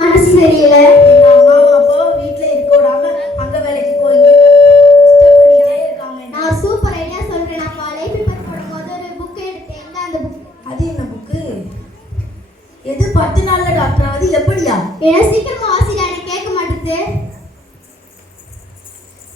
மனசு சரியில்லை. அப்போ வீட்டுல இருக்க விடாம அங்க வேலைக்கு போய் டிஸ்டர்ப் பண்ணிட்டே இருக்காங்க. நான் சூப்பர் ஐடியா சொல்றேன். நான் காலை ப்ரிப்பேர் பண்ணும்போது ஒரு புக் எடுத்தேன். எங்க அந்த புக்? அது என்ன புக்கு? எது 10 நாள்ல டாக்டர் ஆவது எப்படியா? ஏன்னா சீக்கிரமா வாசிடா, எனக்கு கேட்க மாட்டேது.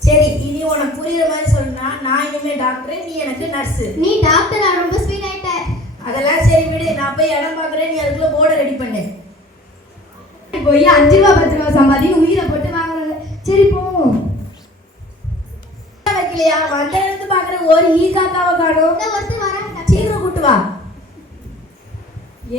சரி, இனி உனக்கு புரியுற மாதிரி சொன்னா, நான் இனிமே டாக்டர், நீ எனக்கு நர்ஸ். நீ டாக்டர், நான் ரொம்ப ஸ்வீட் ஆயிட்ட. அதெல்லாம் சரி விடு, நான் போய் இடம் பார்க்குறேன், நீ அதுக்குள்ள போர்டை ரெடி பண்ணு. போய் 5 ரூபா 10 ரூபா சம்பாதி உயிரை போட்டு வாங்குறாங்க. சரி போவோம். வைக்கலையா? வந்த இடத்து பார்க்குற ஒரு ஈ காக்காவை காணும். ஒருத்தர் வராங்க, சீக்கிரம் கூட்டு வா.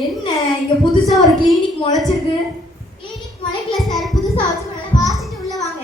என்ன இங்க புதுசா ஒரு கிளினிக் முளைச்சிருக்கு? கிளினிக் முளைக்கல சார், புதுசா வச்சு வாசிட்டு உள்ள வாங்க.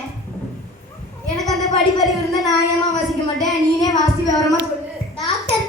எனக்கு அந்த படிப்பறிவு இருந்தா நான் ஏமா வாசிக்க மாட்டேன்? நீனே வாசி விவரமா சொல்லு. டாக்டர்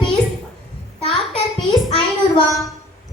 பீஸ் 500 ரூபா.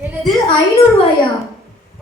என்னது 500 ரூபாயா?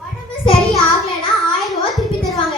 உடம்பு சரி ஆகலைன்னா 1000 ரூபா திருப்பி தருவாங்க.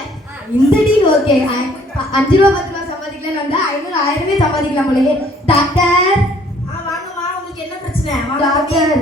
இந்த டீல் ஓகே. 5 ரூபா 10 ரூபா சம்பாதிக்கலாம் வந்தா 500 1000 சம்பாதிக்கலாம் போலயே. டாக்டர் வாங்கம்மா, உங்களுக்கு என்ன பிரச்சனை? டாக்டர்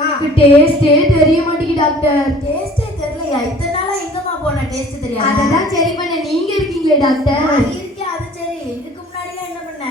எனக்கு டேஸ்டே தெரிய மாட்டேங்குது டாக்டர். டேஸ்டே தெரியலையா? இத்தனை நாளா எங்கம்மா போன டேஸ்ட் தெரியாது? அதெல்லாம் சரி பண்ண நீங்க இருக்கீங்களே டாக்டர். இருக்கேன், அது சரி. இதுக்கு முன்னாடிலாம் என்ன பண்ண?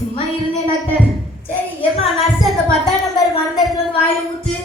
சும்மா இருந்தேன் டாக்டர். சரி ஏமா நர்ஸ், அந்த 10ஆம் நம்பர் மருந்து எடுத்து வந்து வாயில ஊத்து.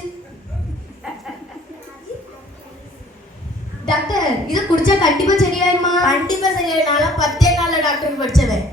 டாக்டர் இத குடிச்சா கண்டிப்பா சரியாயிருமா? கண்டிப்பா சரியாயிடும். 10 நாள்ல டாக்டர் படிச்சவன்.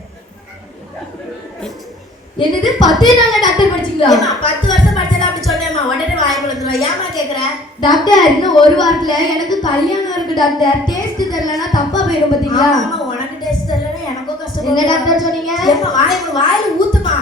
என்னது 10 நாள்ல டாக்டர் படிச்சீங்களா? 10 வருஷம் படிச்சதா அப்படி சொன்னேம்மா. உடனே வாய் குழந்துருவா. ஏமா கேக்குற? டாக்டர் இன்னும் ஒரு வாரத்துல எனக்கு கல்யாணம் இருக்கு டாக்டர். டேஸ்ட் தெரியலனா தப்பா போயிடும் பாத்தீங்களா? ஆமா, உனக்கு டேஸ்ட் தெரியலனா எனக்கும் கஷ்டம். என்ன டாக்டர் சொன்னீங்க? ஏமா வாயில ஊத்துமா.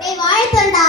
டேய் வாயை திறடா.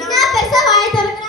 என்ன பெருசா வாயை திறக்கறா?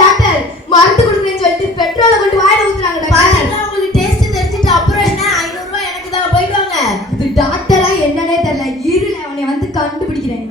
டாக்டர் மருந்து குடுக்குறேன்னு சொல்லிட்டு பெட்ரோலை கொண்டு வாயில ஊத்துறாங்க டாக்டர். உங்களுக்கு டேஸ்ட் தெரிஞ்சிட்டு அப்புறம் என்ன? 500 ரூபாய் எனக்கு தான். போயிட்டு வாங்க. இது டாக்டரா என்னன்னே தெரியல. இருல அவனை வந்து கண்டுபிடிக்கிறேன்.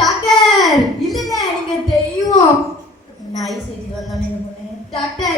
டாக்டர் இல்ல நீங்க தெய்வம். நாய் செய்தி வந்தோனே இந்த பொண்ணு. டாக்டர்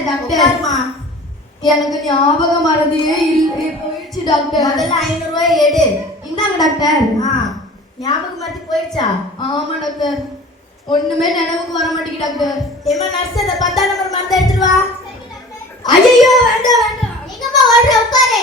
எனக்கு ஞாபகம் மறதியே போயிடுச்சு டாக்டர். முதல்ல 500 ரூபாய் எடு. இந்தாங்க டாக்டர். ஞாபகம் மறதி போயிடுச்சா? ஆமா டாக்டர், ஒண்ணுமே நினைவுக்கு வர மாட்டேங்குது டாக்டர். ஏமா நர்ஸ், அந்த 10ஆம் நம்பர் மருந்து எடுத்துட்டு வா. ஐயோ வேண்டாம். எங்கம்மா ஓடுற? உட்காரு.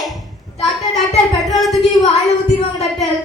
டாக்டர் பெட்ரோல் தூக்கி வாயில ஊத்திடுவாங்க டாக்டர்.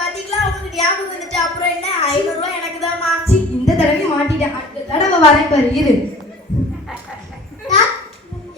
பாத்தீங்களா, உங்களுக்கு ஞாபகம் வந்துட்டு அப்புறம் என்ன? 500 ரூபாய் எனக்கு தான்மா. இந்த தடவை மாட்டிட்டேன். அடுத்த தடவை வரேன் பாரு இரு.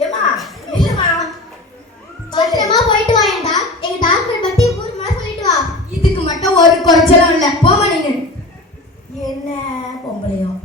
ஏமா இல்லம்மா, சீக்கிரமா போயிட்டு வாயேண்டா. எங்க டாக்டர் பத்தி பூர்வமா சொல்லிட்டு வா. இதுக்கு மட்டும் ஒரு குறைச்சலும் இல்ல. போமா நீங்க. என்ன பொம்பளையும்?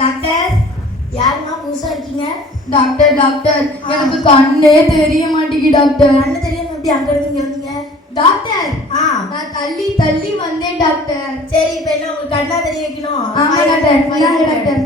டாக்டர் யாருமா புதுசா இருக்கீங்க? டாக்டர் எனக்கு கண்ணே தெரிய மாட்டேங்குது டாக்டர். கண்ணு தெரியாம எப்படி அங்க இருந்து இங்க வந்தீங்க? டாக்டர் நான் தள்ளி வந்தேன் டாக்டர். சரி, இப்ப என்ன உங்களுக்கு கண்ணா தெரிய வைக்கணும்? ஆமா டாக்டர்.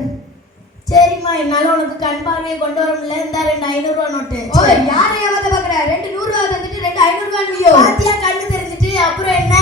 சரிம்மா, என்னால உனக்கு கண் பார்வையை கொண்டு வர முடியல. இந்த 2 500 ரூபாய் நோட்டு. ஓ யாரை ஏமாத்த பாக்குற? 2 100 ரூபாய் தந்துட்டு 2 500 ரூபாய் நீயோ? பாத்தியா, கண்ணு தெரிஞ்சிட்டு அப்புறம் என்ன?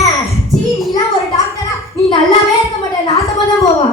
நீலாம் ஒரு டாக்டரா? நீ நல்லாவே இருக்க மாட்டே, நாசமா தான் போவா.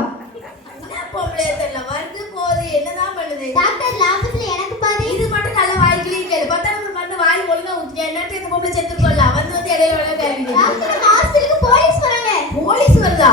என்ன பொம்பளைய தெரியல, வருது போகுது, என்னதான் பண்ணுது? டாக்டர் லாபத்துல எனக்கு பாதி. இது மட்டும் நல்ல வாய்க்கிலே கேளு. 10ஆம் நம்பர் மருந்து வாய் ஒழுங்கா ஊத்திக்க. என்னட்டு இந்த பொம்பளை செத்துருக்கோம்ல, வந்து இடையில வேலை கேள்வி. டாக்டர் ஹாஸ்பிடலுக்கு போலீஸ் வராங்க. போலீஸ் வருதா?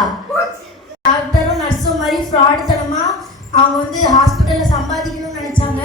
டாக்டரும் நர்ஸும் மாதிரி ஃப்ராட் தனமா அவங்க வந்து ஹாஸ்பிட்டல்ல சம்பாதிக்கணும்னு நினைச்சாங்க.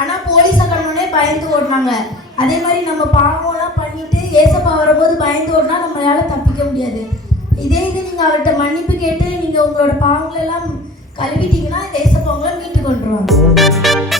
ஆனா போலீஸை கண்டோடனே பயந்து ஓடினாங்க. அதே மாதிரி நம்ம பாவம்லாம் பண்ணிட்டு ஏசப்பா வரும்போது பயந்து ஓடினா நம்மளால தப்பிக்க முடியாது. இதே இது நீங்க அவர்கிட்ட மன்னிப்பு கேட்டு நீங்க உங்களோட பாவங்களெல்லாம் கழுவிட்டீங்கன்னா ஏசப்பா உங்களை மீட்டு கொண்டுருவாங்க.